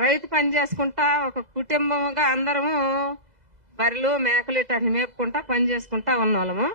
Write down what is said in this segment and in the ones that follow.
రైతు పని చేసుకుంటా ఒక కుటుంబంగా అందరము బర్రెలు మేకలు ఇటు మేపుకుంటా పని చేసుకుంటా ఉన్నోళ్ళము.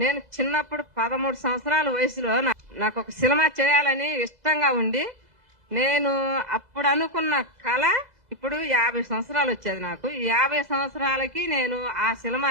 నేను చిన్నప్పుడు 13 సంవత్సరాల వయసులో నాకు ఒక సినిమా చేయాలని ఇష్టంగా ఉండి నేను అప్పుడు అనుకున్న కళ ఇప్పుడు 50 సంవత్సరాలు వచ్చేది. నాకు 50 సంవత్సరాలకి నేను ఆ సినిమా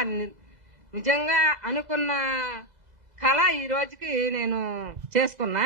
నిజంగా అనుకున్న కళ ఈ రోజుకి నేను చేసుకొని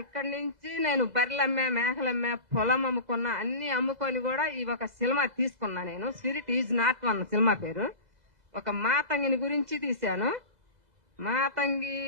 ఇక్కడి నుంచి నేను బర్రెలమ్మే మేకలమ్మే పొలం అమ్ముకున్నా అన్ని అమ్ముకొని కూడా ఈ ఒక సినిమా తీసుకున్నా. నేను spirit is not one cinema పేరు. ఒక మాతంగిని గురించి తీశాను. మాతంగి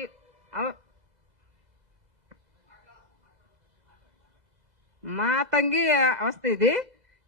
వస్తుంది.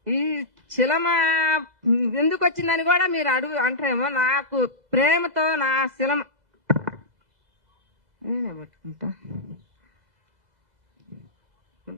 ఈ శిలమ ఎందుకు వచ్చిందని కూడా మీరు అంటారేమో. నాకు ప్రేమతో నా శిలమ నేనే పట్టుకుంటా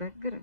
దగ్గర.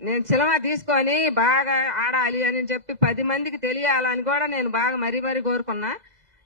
నేను శిలమ తీసుకొని బాగా ఆడాలి అని చెప్పి 10 మందికి తెలియాలని కూడా నేను బాగా మరీ కోరుకున్నా.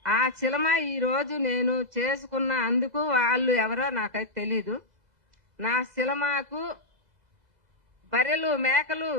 ఆ శిలమ ఈ రోజు నేను చేసుకున్న అందుకు వాళ్ళు ఎవరో నాకైతే తెలీదు. నా శిలమకు బర్రెలు మేకలు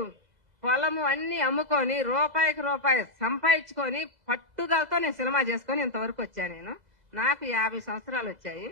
పొలము అన్ని అమ్ముకొని రూపాయికి రూపాయి సంపాదించుకొని పట్టుదలతో నేను సినిమా చేసుకొని ఇంతవరకు వచ్చా. నేను నాకు 50 సంవత్సరాలు వచ్చాయి.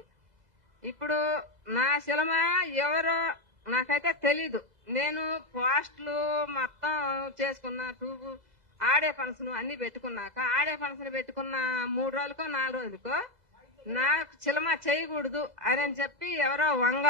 ఇప్పుడు నా సినిమా ఎవరో నాకైతే తెలీదు. నేను పోస్టులు మొత్తం చేసుకున్నా. ట్యూబు ఆడే ఫంక్షన్ అన్ని పెట్టుకున్నాక ఆడే ఫంక్షన్ పెట్టుకున్న 3 రోజులకో 4 రోజులకో నాకు సినిమా చేయకూడదు అని చెప్పి ఎవరో వంగ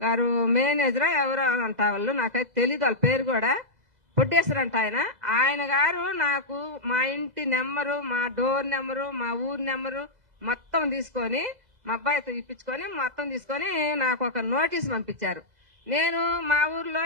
గారు మేనేజర్ ఎవరో అంట, వాళ్ళు నాకైతే తెలీదు. వాళ్ళ పేరు కూడా పొట్టేశ్వరంట. ఆయన గారు నాకు మా ఇంటి నెంబరు, మా డోర్ నెంబరు, మా ఊరు నెంబరు మొత్తం తీసుకొని మా అబ్బాయితో ఇప్పించుకొని మొత్తం తీసుకొని నాకు ఒక నోటీస్ పంపించారు. నేను మా ఊర్లో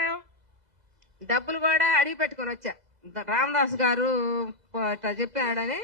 డబ్బులు కూడా అడిగి పెట్టుకొని వచ్చా. రామదాస్ గారు చెప్పాడని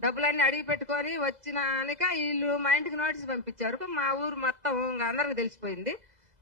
డబ్బులన్నీ అడిగి పెట్టుకొని వచ్చినాక వీళ్ళు మా ఇంటికి నోటీస్ పంపించారు. మా ఊరు మొత్తం అందరికి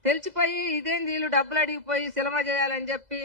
తెలిసిపోయి ఇదేంది వీళ్ళు డబ్బులు అడిగిపోయి సినిమా చేయాలని చెప్పి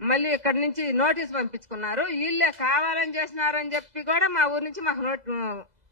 మళ్ళీ ఇక్కడి నుంచి నోటీస్ పంపించుకున్నారు. వీళ్ళే కావాలని చేసినారని చెప్పి కూడా మా ఊరు నుంచి మాకు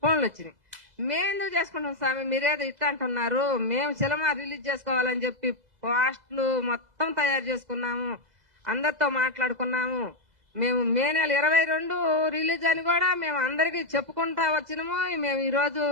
ఫోన్లు వచ్చినాయి. మేము చేసుకుంటాం స్వామి, మీరేదో ఇట్లా అంటున్నారు, మేము సినిమా రిలీజ్ చేసుకోవాలని చెప్పి పోస్టులు మొత్తం తయారు చేసుకున్నాము, అందరితో మాట్లాడుకున్నాము. మేము మే నెల 22 రిలీజ్ అని కూడా మేము అందరికి చెప్పుకుంటా వచ్చినాము. మేము ఈరోజు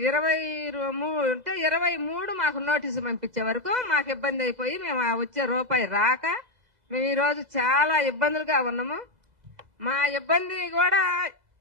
23 మాకు నోటీసు పంపించే వరకు మాకు ఇబ్బంది అయిపోయి మేము వచ్చే రూపాయి రాక మేము ఈరోజు చాలా ఇబ్బందులుగా ఉన్నాము. మా ఇబ్బంది కూడా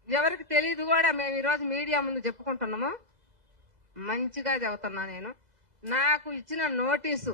ఎవరికి తెలియదు కూడా మేము ఈరోజు మీడియా ముందు చెప్పుకుంటున్నాము. మంచిగా చెబుతున్నా నేను. నాకు ఇచ్చిన నోటీసు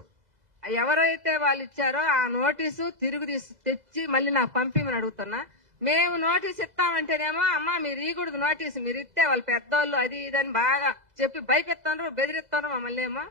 ఎవరైతే వాళ్ళు ఇచ్చారో ఆ నోటీసు తిరిగి తెచ్చి మళ్ళీ నాకు పంపిమని అడుగుతున్నా. మేము నోటీస్ ఇస్తామంటేనేమో అమ్మ మీరు ఇయకూడదు నోటీసు, మీరు ఇస్తే వాళ్ళు పెద్దోళ్ళు అది ఇదని బాగా చెప్పి భయపెత్తారు, బెదిరిస్తారు మమ్మల్ని. ఏమో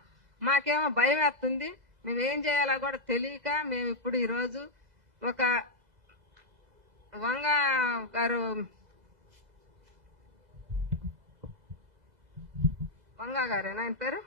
మాకేమో భయం వేస్తుంది. మేమేం చేయాలో కూడా తెలియక మేము ఇప్పుడు ఈరోజు ఒక వంగ గారు ఆయన పేరు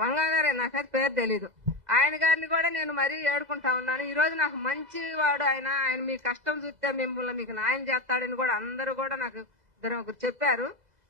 వంగ గారే, నాకైతే పేరు తెలీదు. ఆయన గారిని కూడా నేను మరీ ఏడుకుంటా ఉన్నాను. ఈ రోజు నాకు మంచి వాడు ఆయన మీ కష్టం చూస్తే మిమ్మల్ని మీకు న్యాయం చేస్తాడని కూడా అందరూ కూడా నాకు ఇద్దరు చెప్పారు.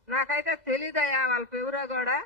నాకైతే తెలీదయ్యా వాళ్ళ ఎవరో కూడా.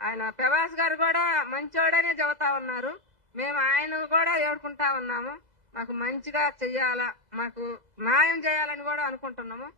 ఆయన ప్రభాస్ గారు కూడా మంచోడనే చెబుతా ఉన్నారు. మేము ఆయన కూడా ఏడుకుంటా ఉన్నాము. మాకు మంచిగా చెయ్యాలా, మాకు న్యాయం చేయాలని కూడా అనుకుంటున్నాము.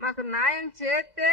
మాకు న్యాయం చేస్తే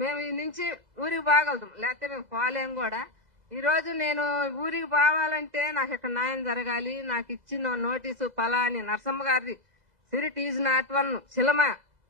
మేము ఈ నుంచి ఊరికి పోగలుగుతాం, లేకపోతే మేము పోలేం కూడా. ఈ రోజు నేను ఊరికి పోవాలంటే నాకు ఇక్కడ న్యాయం జరగాలి. నాకు ఇచ్చిన నోటీసు పలాని నరసమ్మ గారిది స్పిరిట్ ఈజ్ నాట్ వన్ శిలమ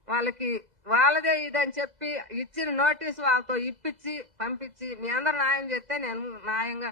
వాళ్ళకి వాళ్ళదే ఇదని చెప్పి ఇచ్చిన నోటీసు వాళ్ళతో ఇప్పించి పంపించి మీ అందరు న్యాయం చేస్తే నేను న్యాయంగా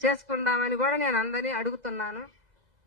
చేసుకుందామని కూడా నేను అందరినీ అడుగుతున్నాను.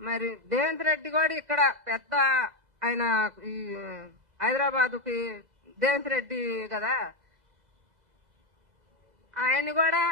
మరి రేవంత్ రెడ్డి కూడా ఇక్కడ పెద్ద ఆయన ఈ హైదరాబాద్కి రేవంత్ రెడ్డి కదా, ఆయన్ని కూడా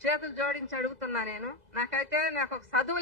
చేతులు జోడించి అడుగుతున్నా నేను. నాకు ఒక చదువు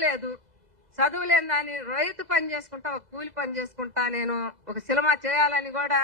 లేని దాన్ని రైతు పని చేసుకుంటా, ఒక కూలి పని చేసుకుంటా నేను ఒక సినిమా చేయాలని కూడా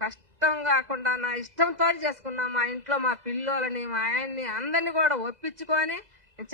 కష్టం కాకుండా నా ఇష్టంతో చేసుకున్నా. మా ఇంట్లో మా పిల్లోలని మా ఆయన్ని అందరినీ కూడా ఒప్పించుకొని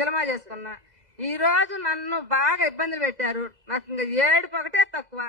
సినిమా చేసుకున్నా. ఈ రోజు నన్ను బాగా ఇబ్బందులు పెట్టారు. నాకు ఇంకా ఏడుపు ఒకటే తక్కువ.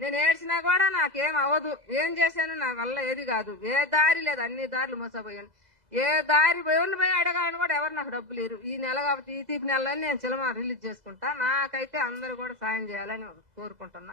నేను ఏడ్చినా కూడా నాకేం అవ్వదు. ఏం చేశాను నా వల్ల ఏది కాదు. ఏ దారి లేదు, అన్ని దారులు మోసపోయాను. ఏ దారి పోయి అడగాలని కూడా ఎవరు నాకు డబ్బులు ఇరు, ఈ నెల కాబట్టి ఈ తీపి నెలని నేను సినిమా రిలీజ్ చేసుకుంటా, నాకైతే అందరూ కూడా సాయం చేయాలని కోరుకుంటున్నా.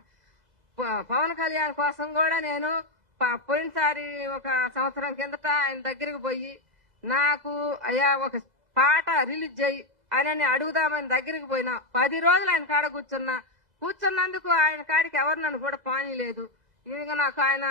పవన్ కళ్యాణ్ కోసం కూడా నేను పోయినసారి ఒక సంవత్సరం కిందట ఆయన దగ్గరికి పోయి నాకు అయ్యా ఒక పాట రిలీజ్ చేయి అని అడుగుదామని దగ్గరికి పోయినా 10 రోజులు ఆయన కాడ కూర్చున్నందుకు ఆయన కాడికి ఎవరు నన్ను కూడా పానీలేదు. ఇంకా నాకు ఆయన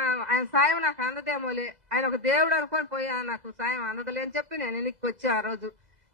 సాయం నాకు అందదేమోలే, ఆయన ఒక దేవుడు అనుకొని పోయా, నాకు సాయం అందదులే అని చెప్పి నేను ఇంటికి వచ్చా. ఆ రోజు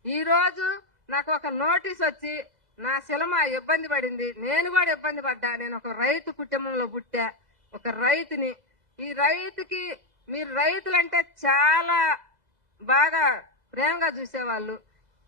ఈ రోజు నాకు ఒక నోటీస్ వచ్చి నా సినిమా ఇబ్బంది పడింది, నేను కూడా ఇబ్బంది పడ్డా. నేను ఒక రైతు కుటుంబంలో పుట్టా, ఒక రైతుని. ఈ రైతుకి మీరు రైతులంటే చాలా బాగా ప్రేమగా చూసేవాళ్ళు,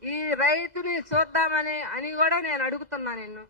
ఈ రైతుని చూద్దామని కూడా నేను అడుగుతున్నా నిన్ను.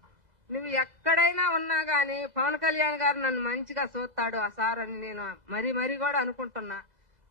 నువ్వు ఎక్కడైనా ఉన్నా గాని పవన్ కళ్యాణ్ గారు నన్ను మంచిగా చూస్తాడు ఆ సార్ అని నేను మరీ కూడా అనుకుంటున్నా.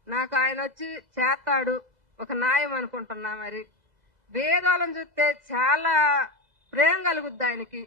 నాకు ఆయన వచ్చి చేస్తాడు ఒక న్యాయం అనుకుంటున్నా. మరి భేదాలను చూస్తే చాలా ప్రేమ కలుగుద్ది ఆయనకి.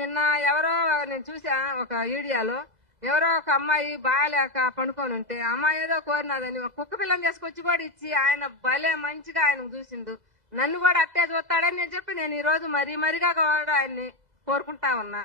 నిన్న ఎవరో నేను చూసా ఒక వీడియోలో, ఎవరో ఒక అమ్మాయి బాగాలేక పండుకొని ఉంటే అమ్మాయి ఏదో కోరినదని ఒక కుక్క పిల్లని చేసుకొచ్చి కూడా ఇచ్చి ఆయన భలే మంచిగా ఆయనకు చూసిండు. నన్ను కూడా అట్టే చూస్తాడని నేను చెప్పి నేను ఈ రోజు మరీగా కూడా ఆయన్ని కోరుకుంటా ఉన్నా.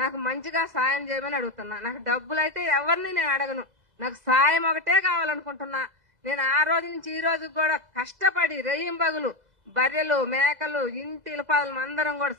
నాకు మంచిగా సాయం చేయమని అడుగుతున్నా. నాకు డబ్బులైతే ఎవరిని నేను అడగను, నాకు సాయం ఒకటే కావాలనుకుంటున్నా. నేను ఆ రోజు నుంచి ఈ రోజు కూడా కష్టపడి రెయ్యింబగులు బర్రెలు మేకలు ఇంటి ఇలపాదులు అందరం కూడా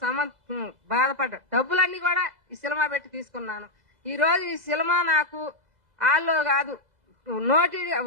బాధపడ్డా. డబ్బులన్నీ కూడా ఈ సినిమా పెట్టి తీసుకున్నాను. ఈ రోజు ఈ సినిమా నాకు ఆల్లో కాదు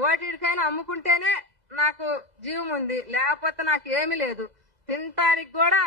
ఓటీడికైనా అమ్ముకుంటేనే నాకు జీవం ఉంది, లేకపోతే నాకు ఏమీ లేదు, తినటానికి కూడా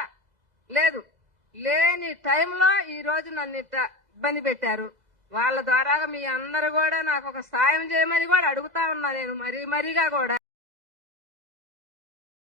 లేదు. లేని టైంలో ఈ రోజు నన్ను ఇబ్బంది పెట్టారు. వాళ్ళ ద్వారా మీ అందరూ కూడా నాకు ఒక సాయం చేయమని కూడా అడుగుతా ఉన్నా నేను మరీగా కూడా.